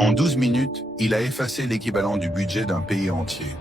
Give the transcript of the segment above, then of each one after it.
En 12 minutes, il a effacé l'équivalent du budget d'un pays entier.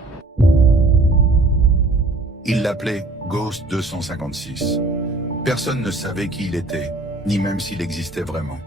Il l'appelait Ghost 256. Personne ne savait qui il était, ni même s'il existait vraiment.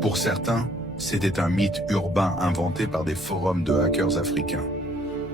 Pour certains, c'était un mythe urbain inventé par des forums de hackers africains.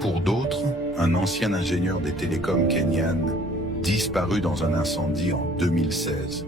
Pour d'autres, un ancien ingénieur des télécoms kenyanes, disparu dans un incendie en 2016.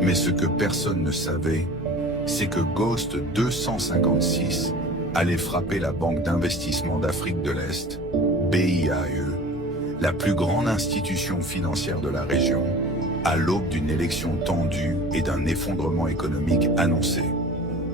Mais ce que personne ne savait, c'est que Ghost 256 allait frapper la Banque d'investissement d'Afrique de l'Est, BIAE, la plus grande institution financière de la région, à l'aube d'une élection tendue et d'un effondrement économique annoncé.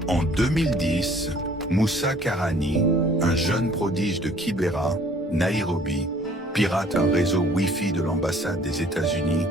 En 2010, Moussa Karani, un jeune prodige de Kibera, Nairobi, pirate un réseau Wi-Fi de l'ambassade des États-Unis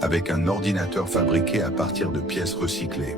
avec un ordinateur fabriqué à partir de pièces recyclées.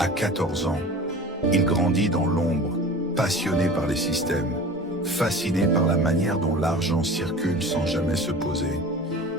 À 14 ans, il grandit dans l'ombre, passionné par les systèmes, fasciné par la manière dont l'argent circule sans jamais se poser.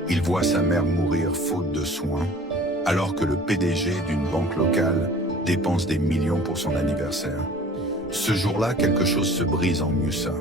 Il voit sa mère mourir faute de soins, alors que le PDG d'une banque locale dépense des millions pour son anniversaire. Ce jour-là, quelque chose se brise en Moussa.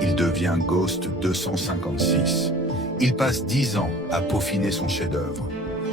Il devient Ghost 256. Il passe 10 ans à peaufiner son chef-d'œuvre.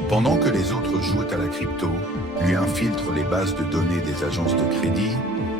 Pendant que les autres jouent à la crypto, lui infiltrent les bases de données des agences de crédit,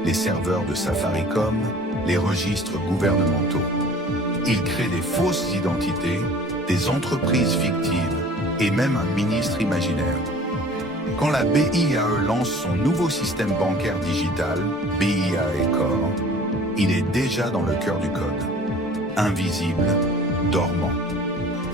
les serveurs de Safaricom, les registres gouvernementaux. Il crée des fausses identités, des entreprises fictives et même un ministre imaginaire. Quand la BIAE lance son nouveau système bancaire digital, BIAE Core, il est déjà dans le cœur du code. Invisible, dormant.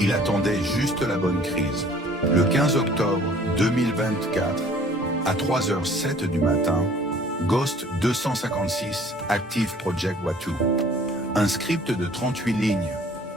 Il attendait juste la bonne crise. Le 15 octobre 2024, à 3h07 du matin, Ghost 256 active Project Watu. Un script de 38 lignes,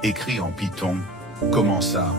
écrit en Python, commença à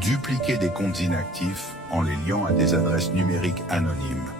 dupliquer des comptes inactifs en les liant à des adresses numériques anonymes,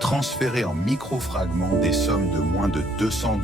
transférer en micro-fragments des sommes de moins de $200,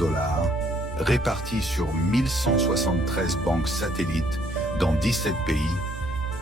réparties sur 1173 banques satellites dans 17 pays,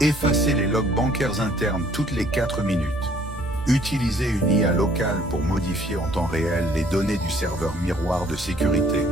effacer les logs bancaires internes toutes les 4 minutes, utiliser une IA locale pour modifier en temps réel les données du serveur miroir de sécurité.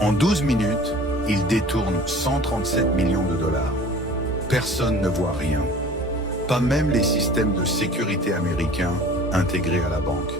En 12 minutes, il détourne 137 millions de dollars. Personne ne voit rien, pas même les systèmes de sécurité américains intégrés à la banque.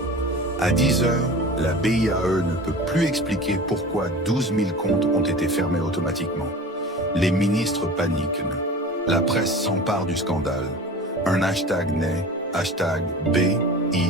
À 10 heures, la BIAE ne peut plus expliquer pourquoi 12 000 comptes ont été fermés automatiquement. Les ministres paniquent. La presse s'empare du scandale. Un hashtag naît, hashtag BIAEGHOSTED.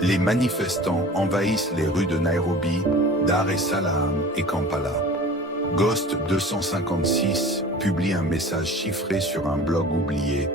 Les manifestants envahissent les rues de Nairobi, Dar es Salaam et Kampala. Ghost 256 publie un message chiffré sur un blog oublié.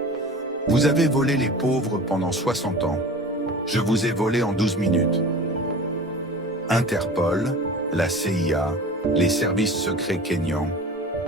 Vous avez volé les pauvres pendant 60 ans. Je vous ai volé en 12 minutes. Interpol, la CIA, les services secrets kenyans,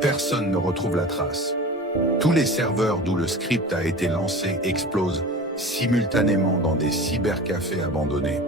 personne ne retrouve la trace. Tous les serveurs d'où le script a été lancé explosent simultanément dans des cybercafés abandonnés.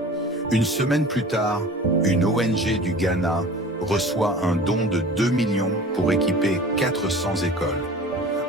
Une semaine plus tard, une ONG du Ghana reçoit un don de 2 millions pour équiper 400 écoles.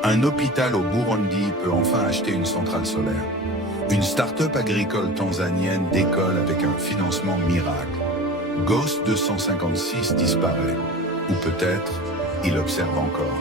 Un hôpital au Burundi peut enfin acheter une centrale solaire. Une start-up agricole tanzanienne décolle avec un financement miracle. Ghost 256 disparaît. Ou peut-être, il observe encore.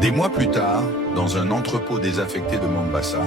Des mois plus tard, dans un entrepôt désaffecté de Mombasa,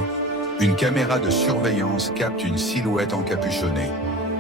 une caméra de surveillance capte une silhouette encapuchonnée.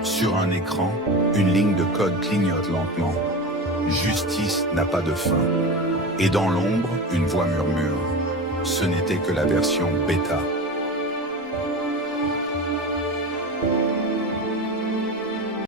Sur un écran, une ligne de code clignote lentement. Justice n'a pas de fin. Et dans l'ombre, une voix murmure. Ce n'était que la version bêta.